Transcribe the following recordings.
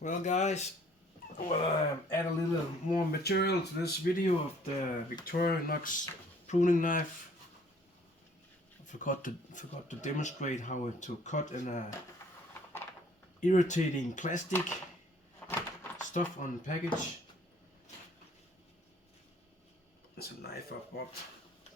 Well guys, add a little more material to this video of the Victorinox pruning knife. I forgot to demonstrate how to cut in a irritating plastic stuff on package. There's a knife I bought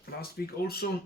last week also.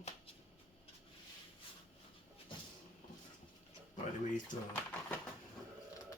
By the way, it's the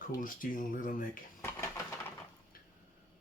cold steel little neck.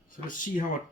So let's see how it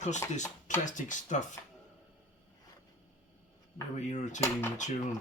cuts this plastic stuff. Very irritating material.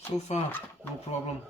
So far, no problem.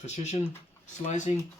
Precision slicing.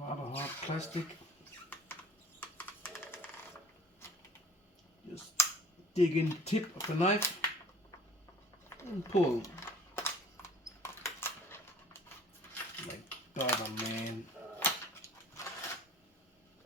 Rather hard plastic. Just dig in the tip of the knife and pull. Like butter, man.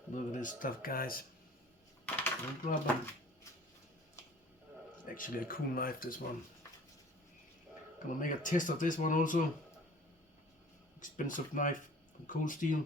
Look at this stuff, guys. No problem. Actually a cool knife, this one. Gonna make a test of this one also. Expensive knife from cold steel.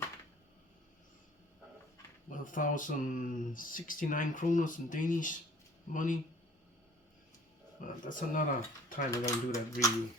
1,069 kroners in Danish money. That's another time we're gonna do that review.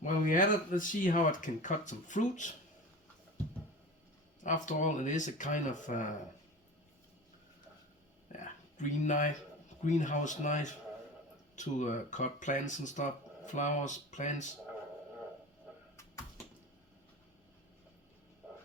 While we're at it, let's see how it can cut some fruits. After all, it is a kind of greenhouse knife to cut plants and stuff, flowers, plants.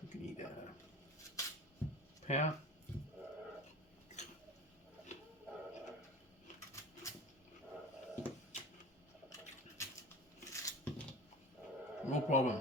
You can eat a pear. No problem.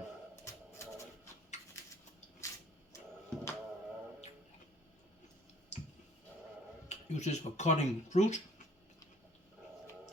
Use this for cutting fruit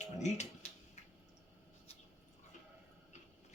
and eat.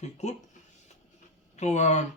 It's good. So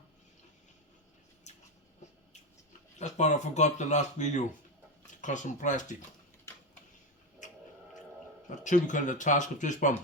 that's what I forgot the last video. Cut some plastic. That's typical the task of this one.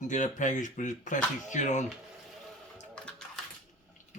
And get a package with this plastic shit on.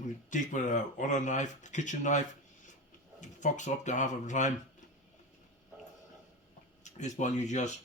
We dig with a other knife, kitchen knife. It fucks up the half of the time. This one you just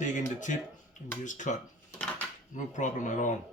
dig in the tip and just cut. No problem at all.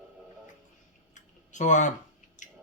So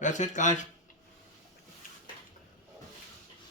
that's it, guys.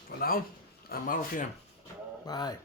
For now, I'm out of here. Bye.